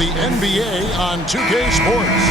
the NBA on 2K Sports.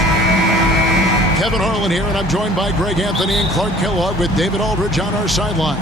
Kevin Harlan here, and I'm joined by Greg Anthony and Clark Kellogg with David Aldridge on our sideline.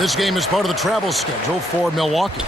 This game is part of the travel schedule for Milwaukee.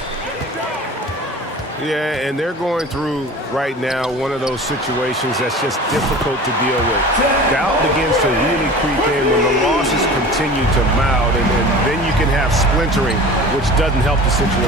Yeah, and they're going through right now one of those situations that's just difficult to deal with. Doubt begins to really creep in when the losses continue to mount, and then you can have splintering, which doesn't help the situation.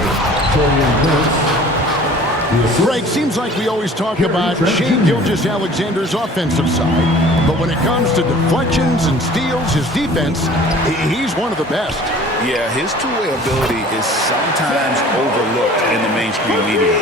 Greg, seems like we always talk about Shai Gilgeous-Alexander's offensive side, but when it comes to deflections and steals, his defense, he's one of the best. Yeah, his two-way ability is sometimes overlooked in the mainstream media.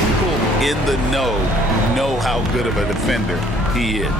People in the know how good of a defender he is.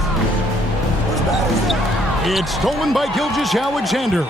It's stolen by Gilgeous-Alexander.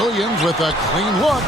Williams with a clean look.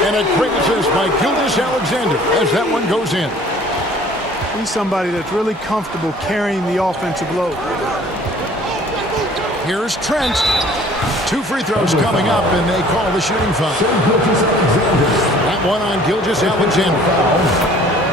And a great assist by Gilgeous-Alexander as that one goes in. He's somebody that's really comfortable carrying the offensive load. Here's Trent. 2 free throws coming up, and they call the shooting foul. That one on Gilgeous-Alexander.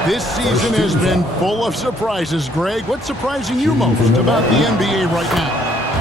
This season has been full of surprises, Greg. What's surprising you most about the NBA right now?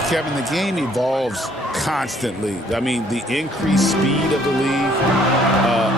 Kevin, the game evolves constantly. I mean, the increased speed of the league,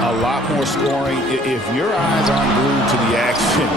a lot more scoring. If your eyes aren't glued to the action,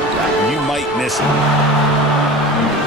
you might miss it.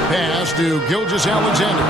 Pass to Gilgeous-Alexander.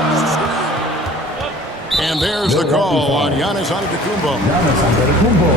And there's the call on Giannis Antetokounmpo.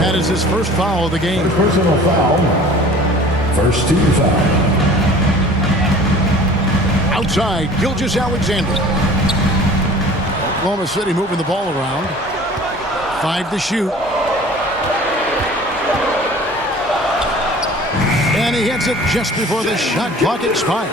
That is his first foul of the game. Personal foul. First team foul. Outside, Gilgeous-Alexander. Oklahoma City moving the ball around. 5 to shoot. And he hits it just before the shot clock expires.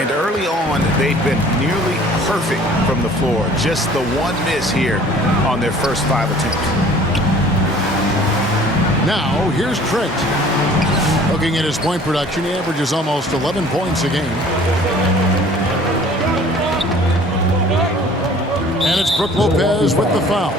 And early on, they've been nearly perfect from the floor. Just the one miss here on their first 5 attempts. Now, here's Trent. Looking at his point production, he averages almost 11 points a game. And it's Brook Lopez with the foul.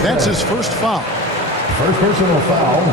That's his first foul. First personal foul.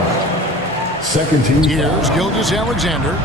Second team foul. Here's Gilgeous-Alexander.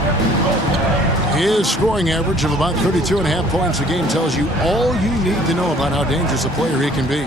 His scoring average of about 32.5 points a game tells you all you need to know about how dangerous a player he can be.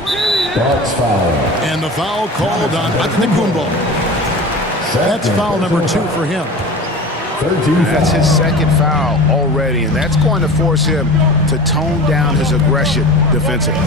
Box foul. And the foul called on Antetokounmpo. That's foul number 2 for him. That's his second foul already, and that's going to force him to tone down his aggression defensively.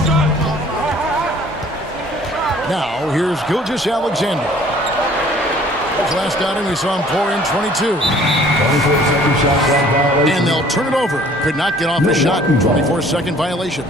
Now, here's Gilgeous-Alexander. His last outing, we saw him pour in 22. 24-second shot clock violation. And they'll turn it over. Could not get off the shot. 24-second violation.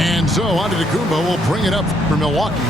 And so Antetokounmpo will bring it up for Milwaukee.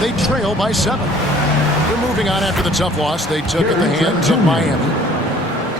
They trail by 7. They're moving on after the tough loss they took at the hands of Miami.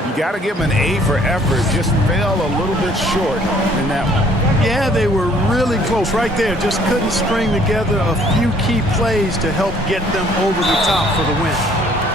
You got to give them an A for effort. Just fell a little bit short in that one. Yeah, they were really close right there. Just couldn't string together a few key plays to help get them over the top for the win.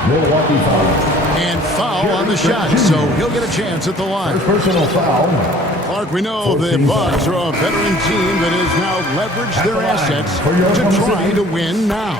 Milwaukee foul. And foul on the shot, so he'll get a chance at the line. First personal foul. Clark, we know the Bucks are a veteran team that has now leveraged their assets to try to win now.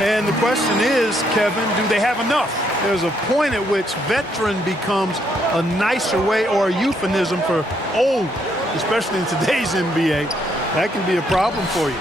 And the question is, Kevin, do they have enough? There's a point at which veteran becomes a nicer way or a euphemism for old, especially in today's NBA. That can be a problem for you.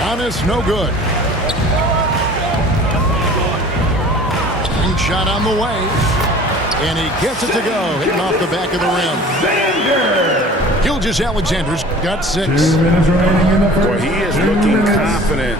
Giannis, no good. Shot on the way. And he gets it to go, hitting off the back of the rim. Gilgeous-Alexander's got 6. 2 minutes remaining in the first. Boy, he is looking confident.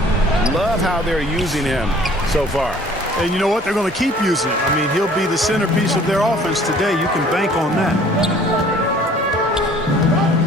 Love how they're using him so far. And you know what? They're going to keep using him. I mean, he'll be the centerpiece of their offense today. You can bank on that.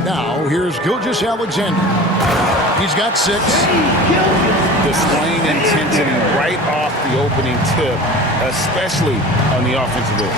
Now, here's Gilgeous-Alexander. He's got 6. Displaying intensity right off the opening tip, especially on the offensive end.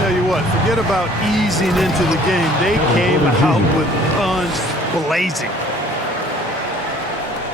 Tell you what, forget about easing into the game. They came out with guns blazing.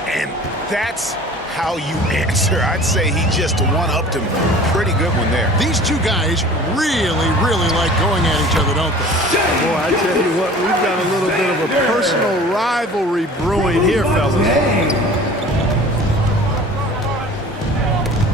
And that's how you answer. I'd say he just one-upped him. Pretty good one there. These two guys really like going at each other, don't they? Boy, I tell you what, we've got a little bit of a personal rivalry brewing here, fellas.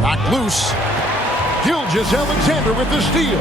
Knocked loose. Gilgeous-Alexander with the steal.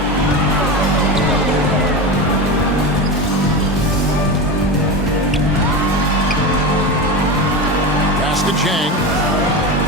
Pass to Chang.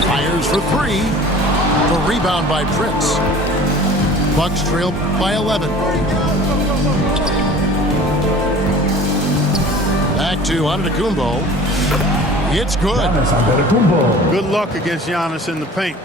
Fires for three. The rebound by Prince. Bucks trail by 11. Back to Antetokounmpo. It's good. Good luck against Giannis in the paint.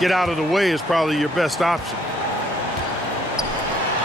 Get out of the way is probably your best option.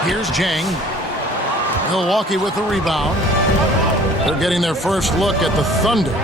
Here's Jang. Milwaukee with the rebound. They're getting their first look at the Thunder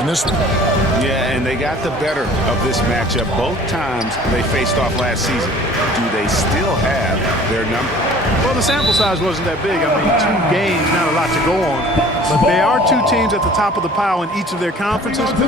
in this one. Yeah, and they got the better of this matchup both times they faced off last season. Do they still have their number? Well, the sample size wasn't that big. I mean, 2 games, not a lot to go on. But they are 2 teams at the top of the pile in each of their conferences. And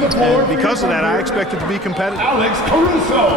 because of that, I expect it to be competitive. Alex Caruso.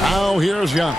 Now here's Giannis.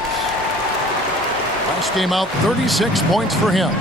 Last game out, 36 points for him.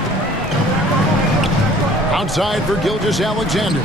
Outside for Gilgeous-Alexander.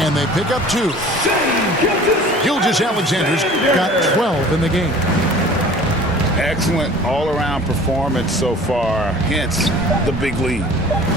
And they pick up 2. Gilgeous-Alexander's got 12 in the game. Excellent all-around performance so far, hence the big lead.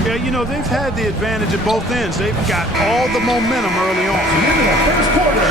Yeah, you know, they've had the advantage at both ends. They've got all the momentum early on.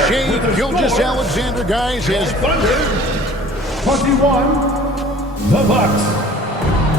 Shea Gilgeous-Alexander, guys, is 21. The Bucks.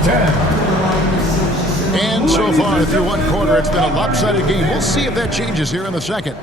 10. And so far through one quarter, it's been a lopsided game. We'll see if that changes here in the second.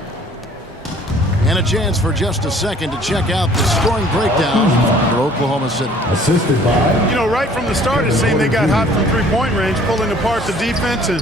And a chance for just a second to check out the scoring breakdown for Oklahoma City. Assisted by. You know, right from the start, it seemed they got hot from three-point range, pulling apart the defense and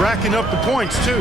racking up the points, too.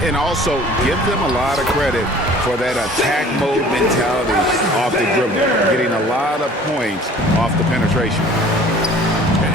And also, give them a lot of credit for that attack mode mentality off the dribble, getting a lot of points off the penetration.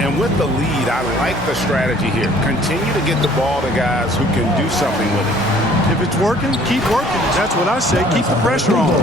And with the lead, I like the strategy here. Continue to get the ball to guys who can do something with it. If it's working, keep working. That's what I say. Keep the pressure on.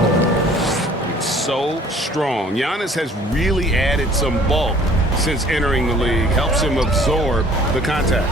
So strong. Giannis has really added some bulk since entering the league. Helps him absorb the contact.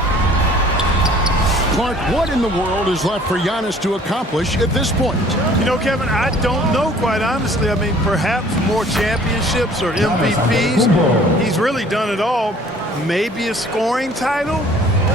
Clark, what in the world is left for Giannis to accomplish at this point? You know, Kevin, I don't know, quite honestly. I mean, perhaps more championships or MVPs. He's really done it all. Maybe a scoring title.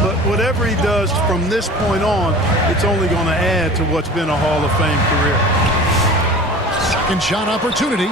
But whatever he does from this point on, it's only going to add to what's been a Hall of Fame career. Second shot opportunity.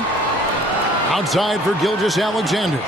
Outside for Gilgeous-Alexander.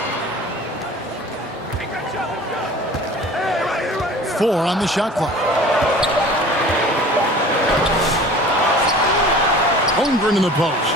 4 on the shot clock. Holmgren in the post.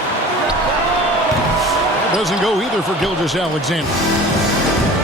That doesn't go either for Gilgeous-Alexander.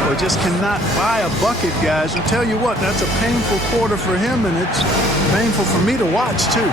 Well, just cannot buy a bucket, guys. And tell you what, that's a painful quarter for him, and it's painful for me to watch, too.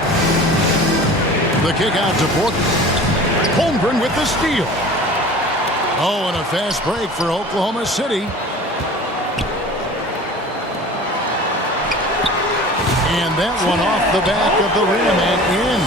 The kick out to Porter. Holmgren with the steal. Oh, and a fast break for Oklahoma City. And that one off the back of the rim and in.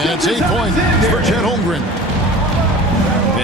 And it's 8 points for Chet Holmgren.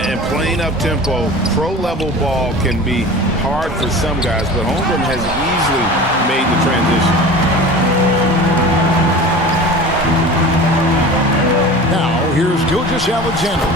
And playing up tempo, pro-level ball can be hard for some guys, but Holmgren has easily made the transition. Now, here's Gilgeous-Alexander.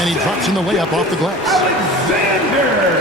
And he drops in the layup off the glass.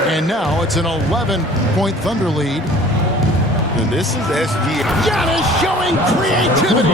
And now it's an 11-point Thunder lead. And this is SG. Giannis showing creativity.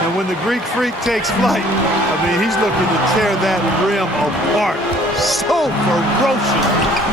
And when the Greek Freak takes flight, I mean, he's looking to tear that rim apart. So ferocious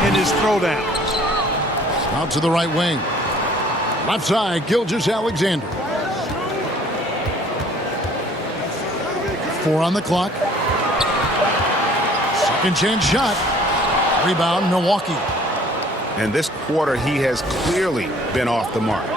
in his throwdowns. Out to the right wing. Left side, Gilgeous-Alexander. 4 on the clock. Second chance shot. Rebound, Milwaukee. And this quarter, he has clearly been off the mark.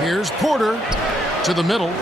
Here's Porter to the middle.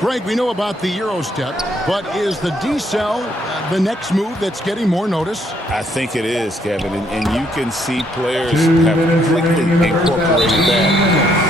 Greg, we know about the Euro step. But is the decel the next move that's getting more notice? I think it is, Kevin, and you can see players have quickly incorporated that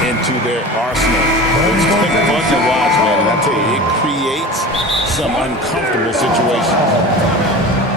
into their arsenal. It's been fun to watch, man, and I tell you, it creates some uncomfortable situations.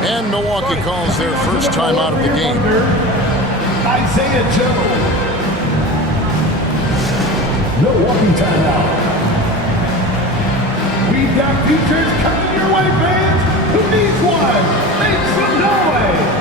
And Milwaukee calls their first time out of the game. Isaiah Joe. Milwaukee timeout. We've got features coming your way, fans. Who needs one? Make some noise.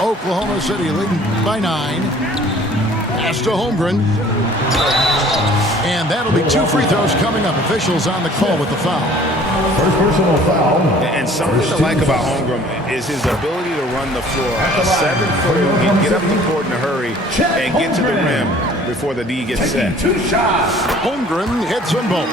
Oklahoma City leading by 9. Pass to Holmgren. And that'll be 2 free throws coming up. Officials on the call with the foul. First personal foul. And something to like about Holmgren is his ability to run the floor. A 7-footer who can get up the court in a hurry and get to the rim before the D gets set. 2 shots. Holmgren hits them both.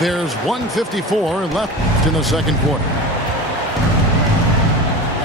There's 1:54 left in the second quarter.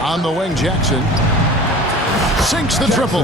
On the wing, Jackson sinks the triple.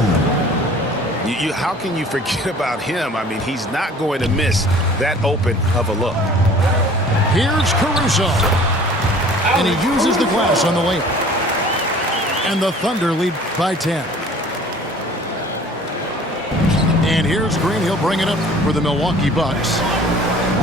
How can you forget about him? I mean, he's not going to miss that open of a look. Here's Caruso. And he uses the glass on the layup. And the Thunder lead by 10. And here's Green. He'll bring it up for the Milwaukee Bucks.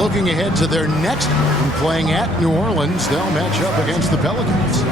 Looking ahead to their next game, playing at New Orleans, they'll match up against the Pelicans.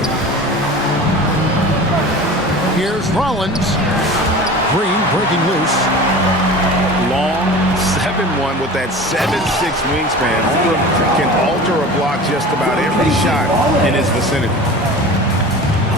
Here's Rollins. Green breaking loose. Long 7-1 with that 7'6" wingspan. Holmgren can alter a block just about every shot in his vicinity.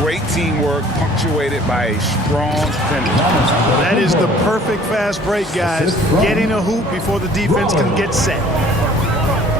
Great teamwork punctuated by a strong finish. That is the perfect fast break, guys. Getting a hoop before the defense can get set.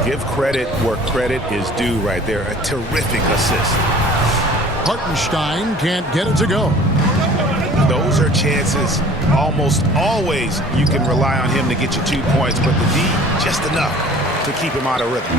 Give credit where credit is due right there. A terrific assist. Hartenstein can't get it to go. Those are chances almost always you can rely on him to get you 2 points, but the D, just enough to keep him out of rhythm.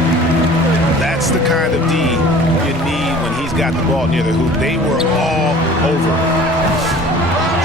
That's the kind of D you need when he's got the ball near the hoop. They were all over.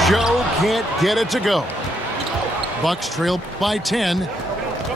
Joe can't get it to go. Bucks trail by 10.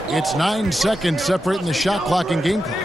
It's 9 seconds separating the shot clock and game clock.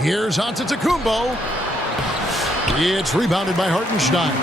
Here's Antetokounmpo. It's rebounded by Hartenstein.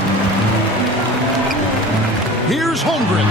Here's Holmgren.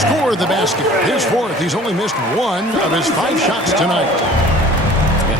Score the basket. His 4th. He's only missed 1 of his 5 shots tonight.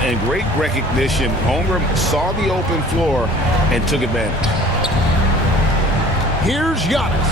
And great recognition. Holmgren saw the open floor and took advantage. Here's Giannis.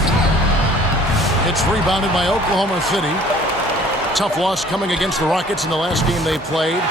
It's rebounded by Oklahoma City. Tough loss coming against the Rockets in the last game they played.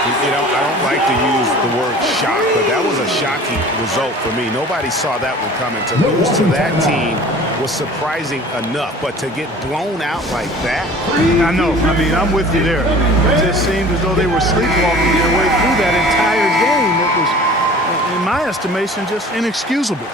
You know, I don't like to use the word shock, but that was a shocking result for me. Nobody saw that one coming. To lose to that team was surprising enough, but to get blown out like that? I know. I mean, I'm with you there. It just seemed as though they were sleepwalking their way through that entire game. It was, in my estimation, just inexcusable.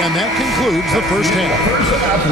And that concludes the first half.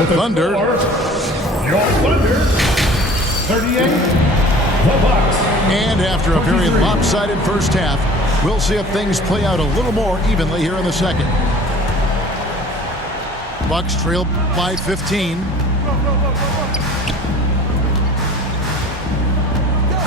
The Thunder. Your Thunder. 38. The Bucks. And after a very lopsided first half, we'll see if things play out a little more evenly here in the second. Bucks trail by 15.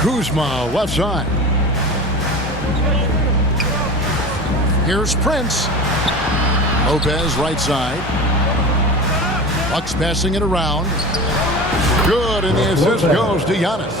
Kuzma left side. Here's Prince. Lopez right side. Bucks passing it around. Good, and the assist goes to Giannis.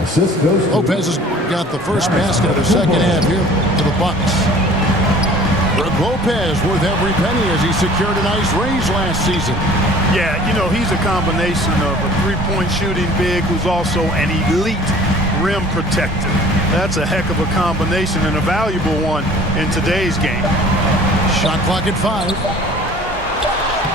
Assist goes to Lopez has got the first basket of the second half here for the Bucks. Brook Lopez worth every penny as he secured a nice raise last season. Yeah, you know, he's a combination of a three-point shooting big who's also an elite rim protector. That's a heck of a combination and a valuable one in today's game. Shot clock at 5.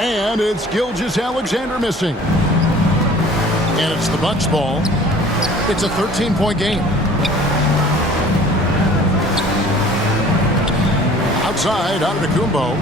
And it's Gilgeous-Alexander missing. And it's the Bucks ball. It's a 13-point game. Outside, Antetokounmpo.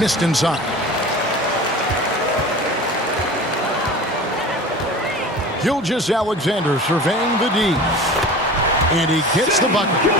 Missed inside. Gilgeous-Alexander surveying the D. And he gets the bucket.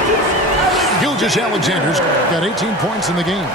Gilgeous-Alexander's got 18 points in the game.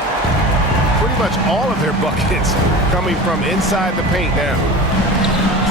Pretty much all of their buckets coming from inside the paint now.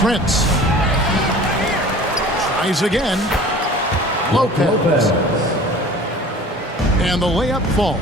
Prince. Tries again. Lopez. And the layup falls.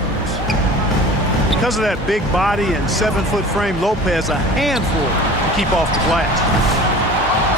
Because of that big body and 7-foot frame, Lopez a handful to keep off the glass.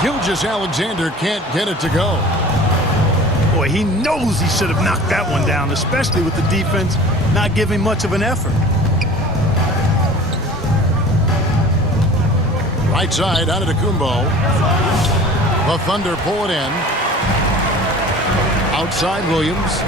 Gilgeous-Alexander can't get it to go. Boy, he knows he should have knocked that one down, especially with the defense not giving much of an effort. Right side, Antetokounmpo. The Thunder pull it in. Outside, Williams.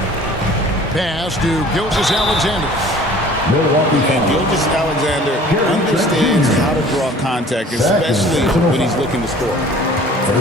Pass to Gilgeous-Alexander. Milwaukee, and Gilgeous-Alexander understands how to draw contact, especially when he's looking to score.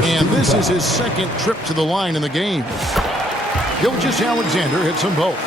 And this is his second trip to the line in the game. Gilgeous-Alexander hits them both.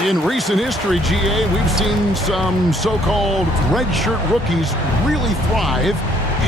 In recent history, GA, we've seen some so-called redshirt rookies really thrive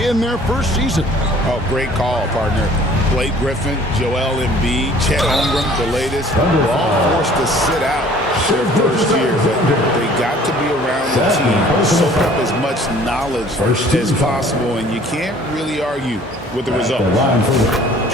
in their first season. Oh, great call, partner. Blake Griffin, Joel Embiid, Chet Holmgren, the latest, were all forced to sit out their first year, but they got to be around the team, soak up as much knowledge as possible, and you can't really argue with the results.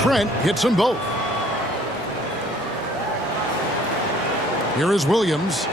Trent hits them both. Here is Williams.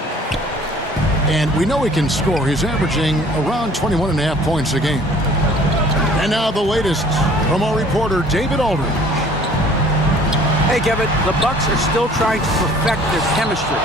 And we know he can score. He's averaging around 21.5 points a game. And now the latest from our reporter, David Aldridge. Hey, Kevin, the Bucks are still trying to perfect their chemistry.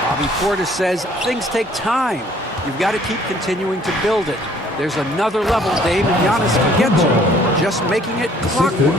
Bobby Portis says things take time. You've got to keep continuing to build it. There's another level Dame and Giannis can get to. Just making it clockwork.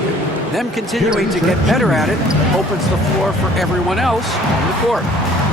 Them continuing to get better at it opens the floor for everyone else on the court.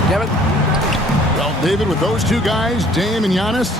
Kevin? Well, David, with those two guys, Dame and Giannis,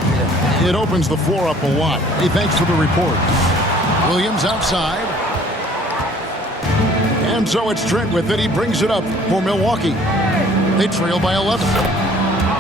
it opens the floor up a lot. Hey, thanks for the report. Williams outside. And so it's Trent with it. He brings it up for Milwaukee. They trail by 11.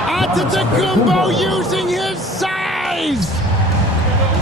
Antetokounmpo using his size.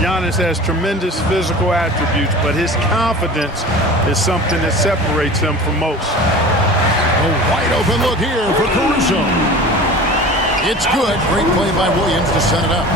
Giannis has tremendous physical attributes, but his confidence is something that separates him from most. A wide open look here for Caruso. It's good. Great play by Williams to set it up.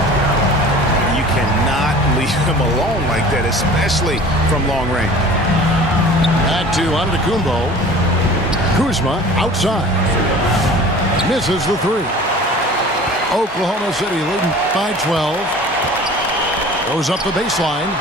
You cannot leave him alone like that, especially from long range. Back to Antetokounmpo. Kuzma outside. Misses the three. Oklahoma City leading by 12. Goes up the baseline.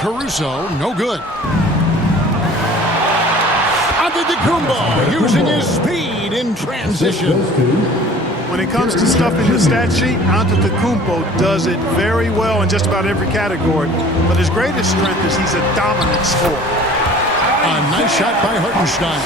Caruso, no good. Antetokounmpo using his speed in transition. When it comes to stuffing the stat sheet, Antetokounmpo does it very well in just about every category. But his greatest strength is he's a dominant scorer. A nice shot by Hartenstein.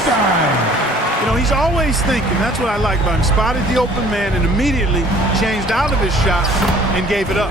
You know, he's always thinking. That's what I like about him. Spotted the open man and immediately changed out of his shot and gave it up.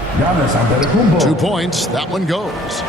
2 points. That one goes.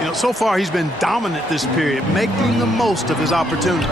You know, so far he's been dominant this period, making the most of his opportunities.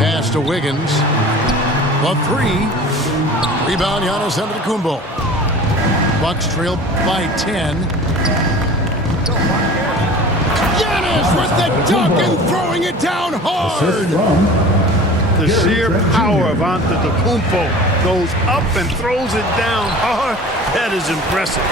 Pass to Wiggins. The three. Rebound, Giannis Antetokounmpo. Bucks trail by 10. Giannis with the dunk and throwing it down hard. The sheer power of Antetokounmpo goes up and throws it down hard. That is impressive.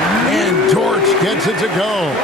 And Dort gets it to go.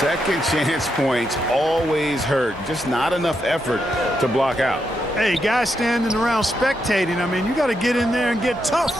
Second chance points always hurt. Just not enough effort to block out. Hey, guys standing around spectating, I mean, you got to get in there and get tough.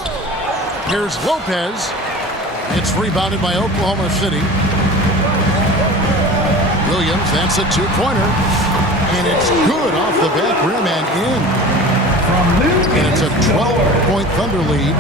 Here's Lopez. It's rebounded by Oklahoma City. Williams, that's a two-pointer. And it's good off the back rim and in. And it's a 12-point Thunder lead.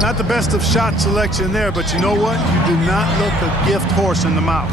Not the best of shot selection there, but you know what? You do not look a gift horse in the mouth.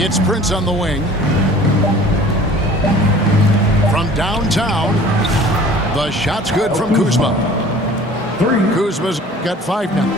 It's Prince on the wing. From downtown, the shot's good from Kuzma. Kuzma's got 5 now.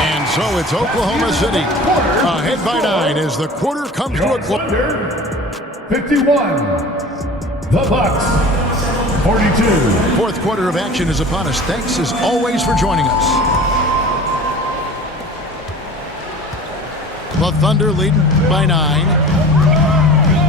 And so it's Oklahoma City ahead by 9 as the quarter comes to a close. 51. The Bucks. 42. Fourth quarter of action is upon us. Thanks as always for joining us. The Thunder leading by 9.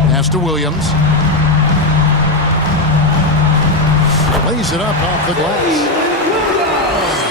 Pass to Williams. Lays it up off the glass.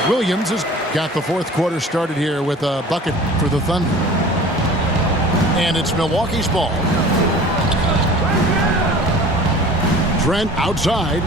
Williams has got the fourth quarter started here with a bucket for the Thunder. And it's Milwaukee's ball. Trent outside.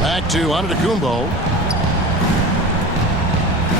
Back to Antetokounmpo.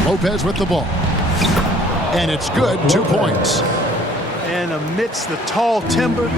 Lopez with the ball. And it's good. 2 points. And amidst the tall timber,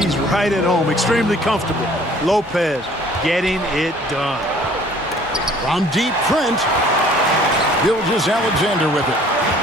he's right at home. Extremely comfortable. Lopez getting it done. From deep, Trent. Gilgeous-Alexander with it.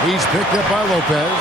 He's picked up by Lopez.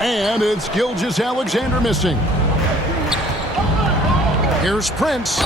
And it's Gilgeous-Alexander missing. Here's Prince.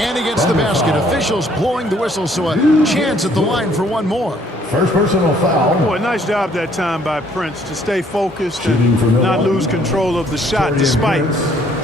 And he gets the basket. Officials blowing the whistle, so a chance at the line for one more. First personal foul. Boy, nice job that time by Prince to stay focused and not lose control of the shot despite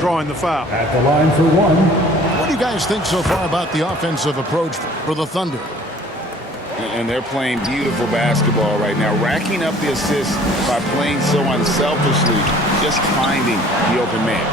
drawing the foul. At the line for 1. What do you guys think so far about the offensive approach for the Thunder? And they're playing beautiful basketball right now, racking up the assists by playing so unselfishly, just finding the open man.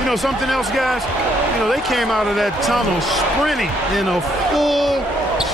You know something else, guys? You know, they came out of that tunnel sprinting in a full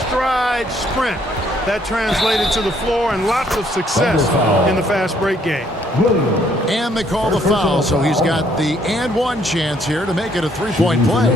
stride sprint. That translated to the floor and lots of success in the fast break game. And they call the foul, so he's got the and one chance here to make it a three-point play.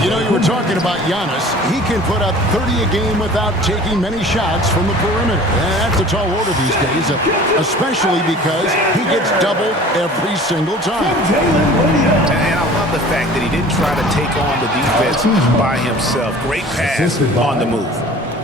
You know, you were talking about Giannis. He can put up 30 a game without taking many shots from the perimeter. And that's a tall order these days, especially because he gets doubled every single time. And I love the fact that he didn't try to take on the defense by himself. Great pass on the move.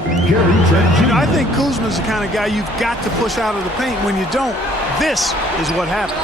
You know, I think Kuzma's the kind of guy you've got to push out of the paint. When you don't, this is what happens.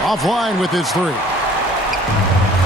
Offline with his 3.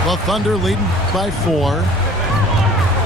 The Thunder leading by 4.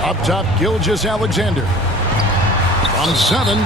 Up top, Gilgeous-Alexander. From 7.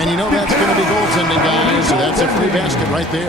And you know that's going to be goaltending, guys. So that's a free basket right there.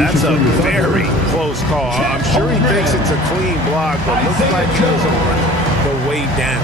That's a very close call. I'm sure he thinks it's a clean block, but looks like he doesn't run the way down.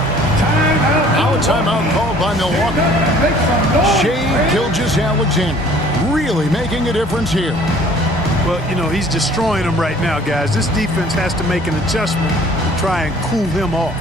Now a timeout called by Milwaukee. Shai Gilgeous-Alexander really making a difference here. Well, you know, he's destroying them right now, guys. This defense has to make an adjustment to try and cool him off.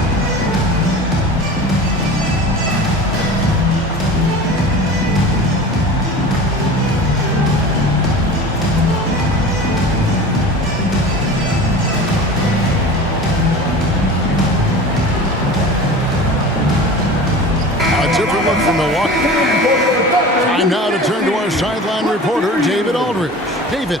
From Milwaukee. Time now to turn to our sideline reporter, David Aldridge. David.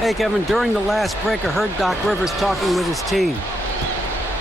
Hey, Kevin, during the last break, I heard Doc Rivers talking with his team.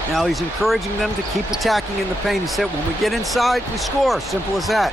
Now he's encouraging them to keep attacking in the paint. He said, when we get inside, we score. Simple as that.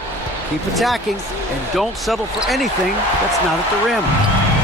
Keep attacking and don't settle for anything that's not at the rim.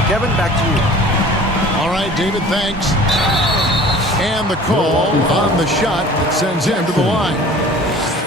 Kevin, back to you. All right, David, thanks. And the call on the shot that sends him to the line.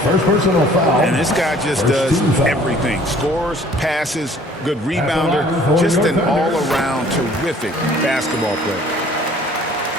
First personal foul. And this guy just does everything. Scores, passes, good rebounder, just an all-around terrific basketball player.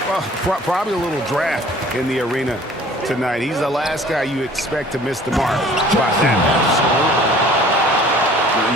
Well, probably a little draft in the arena tonight. He's the last guy you expect to miss the mark by that.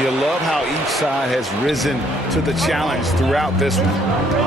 You love how each side has risen to the challenge throughout this one.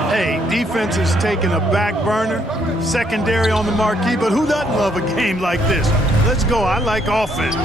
Hey, defense is taking a back burner, secondary on the marquee, but who doesn't love a game like this? Let's go. I like offense.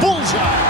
Bullseye.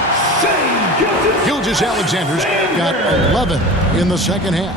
Gilgeous-Alexander's got 11 in the second half.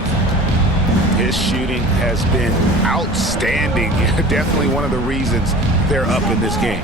His shooting has been outstanding. Definitely one of the reasons they're up in this game.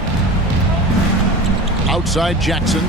Outside Jackson.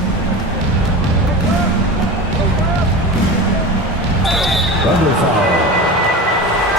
Double foul.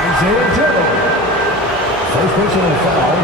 Isaiah Joe. First personal foul.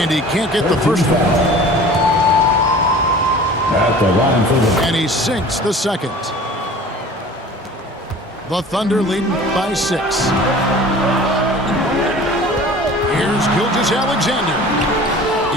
And he can't get the first one. At the line for the... And he sinks the second. The Thunder leading by 6. Here's Gilgeous-Alexander.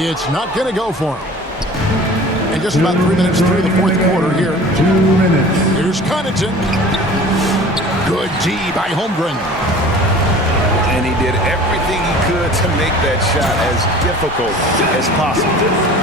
It's not going to go for him. And just about 3 minutes through the fourth quarter here. 2 minutes. Here's Connaughton. Good D by Holmgren. And he did everything he could to make that shot as difficult as possible.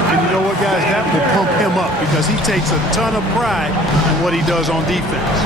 And you know what, guys? That will pump him up because he takes a ton of pride in what he does on defense.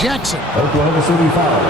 Jackson. Oklahoma City foul.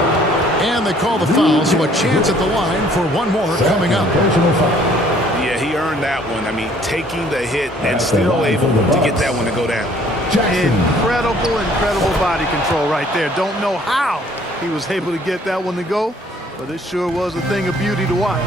And they call the foul, so a chance at the line for one more coming up. Personal foul. Yeah, he earned that one. I mean, taking the hit and still able to get that one to go down. Jackson. Incredible body control right there. Don't know how he was able to get that one to go, but it sure was a thing of beauty to watch.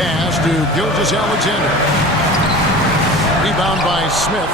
Pass to Gilgeous-Alexander. Rebound by Smith.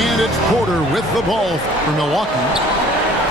And it's Porter with the ball for Milwaukee.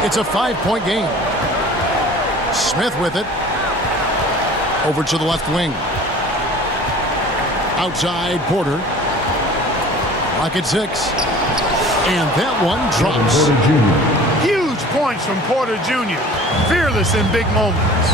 It's a 5-point game. Smith with it. Over to the left wing. Outside Porter. Lock at 6. And that one drops. Porter Jr. Huge points from Porter Jr. Fearless in big moments.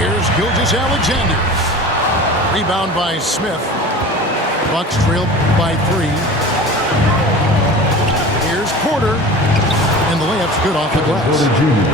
Here's Gilgeous-Alexander. Rebound by Smith. Bucks trail by 3. Here's Porter. And the layup's good off the glass. Porter Jr.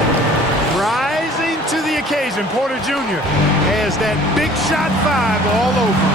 Rising to the occasion, Porter Jr. has that big shot 5 all over.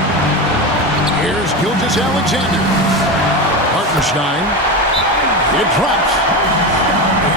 Here's Gilgeous-Alexander. Hartenstein. It drops.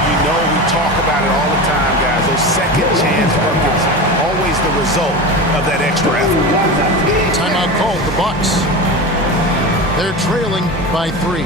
You know we talk about it all the time, guys. Those second chance buckets, always the result of that extra effort. Timeout called, the Bucks. They're trailing by 3.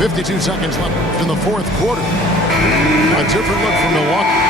52 seconds left in the fourth quarter. A different look from Milwaukee.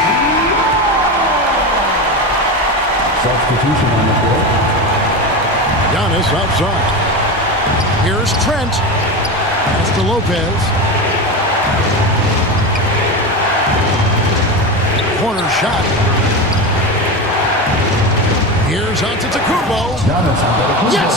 Substitution on the court. Giannis outside. Here's Trent. Pass to Lopez. Corner shot. Here's Antetokounmpo. Yes!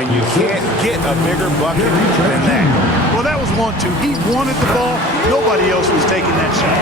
And you can't get a bigger bucket than that. Well, that was 1-2. He wanted the ball. Nobody else was taking that shot.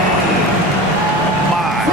My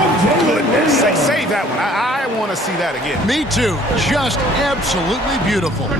goodness. Save that one. I want to see that again. Me too. Just absolutely beautiful.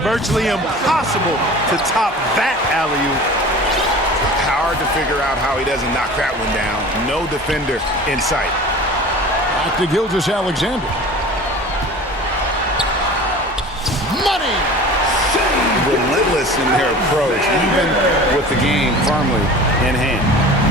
Virtually impossible to top that alley-oop. Hard to figure out how he doesn't knock that one down. No defender in sight. Back to Gilgeous-Alexander. Money! Relentless in their approach, even with the game firmly in hand.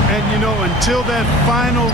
And, you know, until that final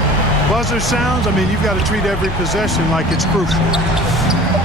buzzer sounds, I mean, you've got to treat every possession like it's crucial.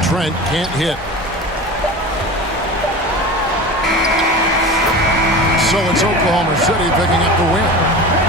Trent can't hit. So it's Oklahoma City picking up the win.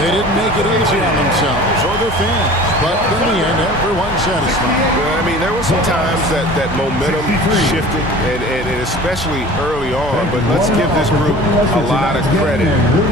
They didn't make it easy on themselves or their fans, but in the end, everyone's satisfied. Well, I mean, there were some times that momentum shifted, and especially early on, but let's give this group a lot of credit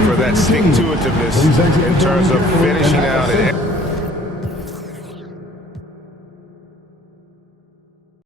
for that stick-to-itiveness in terms of finishing out.